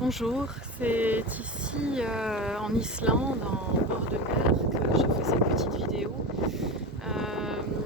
Bonjour, c'est ici en Islande, en bord de mer, que je fais cette petite vidéo.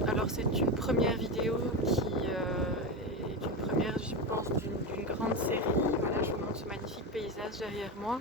Alors c'est une première vidéo qui est une première, je pense, d'une grande série. Voilà, je vous montre ce magnifique paysage derrière moi.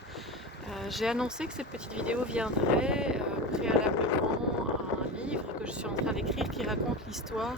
J'ai annoncé que cette petite vidéo viendrait préalablement à un livre que je suis en train d'écrire qui raconte l'histoire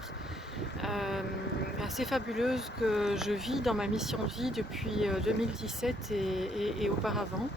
assez fabuleuse que je vis dans ma mission de vie depuis 2017 et auparavant.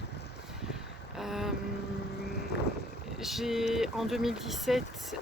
En 2017,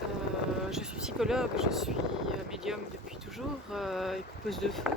je suis psychologue, je suis médium depuis toujours et coupeuse de feu.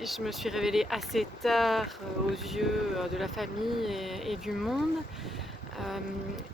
Et je me suis révélée assez tard aux yeux de la famille et du monde.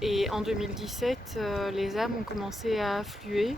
Et en 2017, les âmes ont commencé à affluer.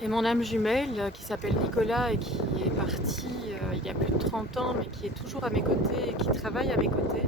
Et mon âme jumelle, qui s'appelle Nicolas et qui est parti il y a plus de 30 ans, mais qui est toujours à mes côtés et qui travaille à mes côtés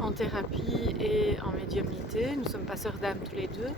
en thérapie et en médiumnité. Nous sommes passeurs d'âme tous les deux.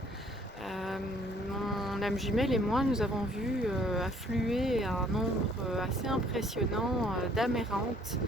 Mon âme jumelle et moi, nous avons vu affluer un nombre assez impressionnant d'âmes errantes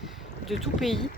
de tout pays.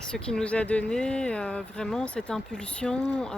Ce qui nous a donné vraiment cette impulsion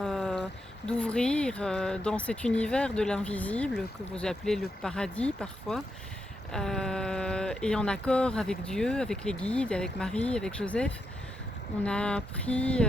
d'ouvrir dans cet univers de l'invisible que vous appelez le paradis parfois, et en accord avec Dieu, avec les guides, avec Marie, avec Joseph, on a pris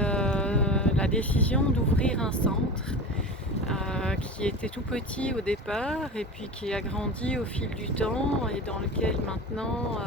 la décision d'ouvrir un centre qui était tout petit au départ et puis qui a grandi au fil du temps et dans lequel maintenant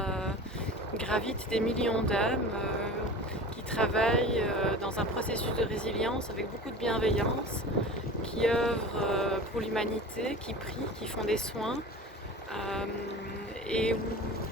gravitent des millions d'âmes qui travaillent dans un processus de résilience avec beaucoup de bienveillance, qui œuvrent pour l'humanité, qui prient, qui font des soins et où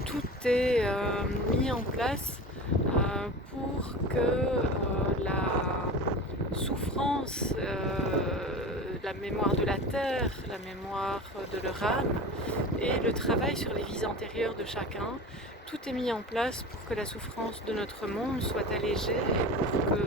tout est mis en place pour que la souffrance, la mémoire de la terre, la mémoire de leur âme et le travail sur les vies antérieures de chacun, tout est mis en place pour que la souffrance de notre monde soit allégée et pour que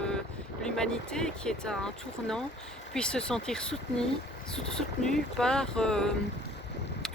l'humanité, qui est à un tournant, puisse se sentir soutenue par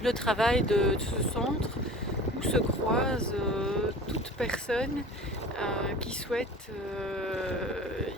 le travail de ce centre où se croisent toute personne qui souhaite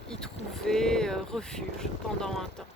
y trouver refuge pendant un temps.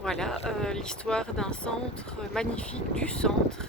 Voilà l'histoire d'un centre magnifique, du centre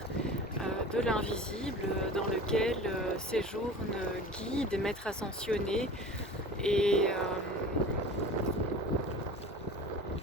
de l'invisible, dans lequel séjournent guides, maîtres ascensionnés et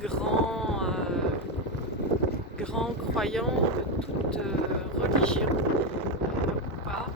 grands croyants de toute religion ou pas.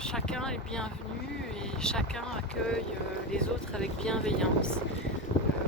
Chacun est bienvenu et chacun accueille les autres avec bienveillance,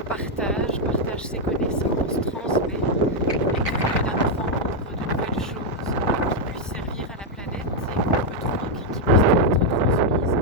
partage ses connaissances, transmet, est curieux d'apprendre de nouvelles choses qui puissent servir à la planète et qu'on peut trouver qui puissent être transmises,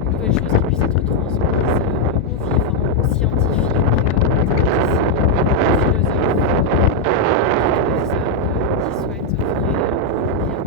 de nouvelles choses qui puissent être transmises aux vivants, aux scientifiques, aux mathématiciens, aux philosophes, à toute personne qui souhaite œuvrer pour le bien.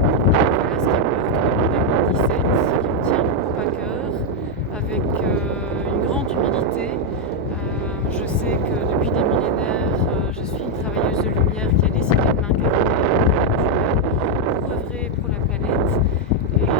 Voilà ce qui me porte depuis 2017, ce qui me tient beaucoup à cœur, avec une grande humilité. Je sais que depuis des millénaires, je suis une travailleuse de lumière qui a décidé de m'incarner pour œuvrer pour la planète. Et la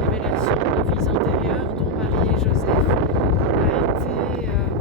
révélation de vies antérieures, dont Marie et Joseph, a été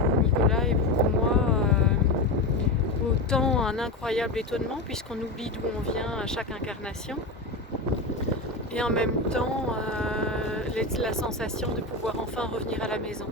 pour Nicolas et pour moi autant un incroyable étonnement, puisqu'on oublie d'où on vient à chaque incarnation, et en même temps la sensation de pouvoir enfin revenir à la maison.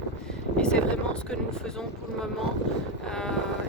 Et c'est vraiment ce que nous faisons pour le moment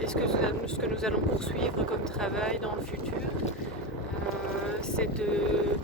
et ce que nous allons poursuivre comme travail dans le futur. C'est de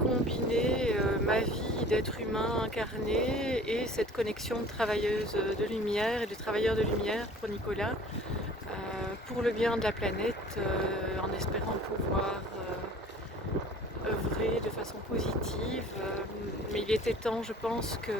combiner ma vie d'être humain incarné et cette connexion de travailleuse de lumière et de travailleur de lumière pour Nicolas, pour le bien de la planète, en espérant pouvoir œuvrer de façon positive. Mais il était temps, je pense, que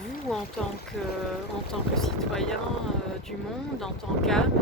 vous, en tant que citoyen du monde, en tant qu'âme,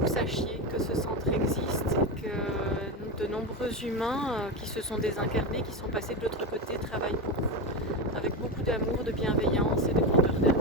vous sachiez que ce centre existe et que de nombreux humains qui se sont désincarnés, qui sont passés de l'autre côté, travaillent pour vous, avec beaucoup d'amour, de bienveillance et de grandeur d'âme.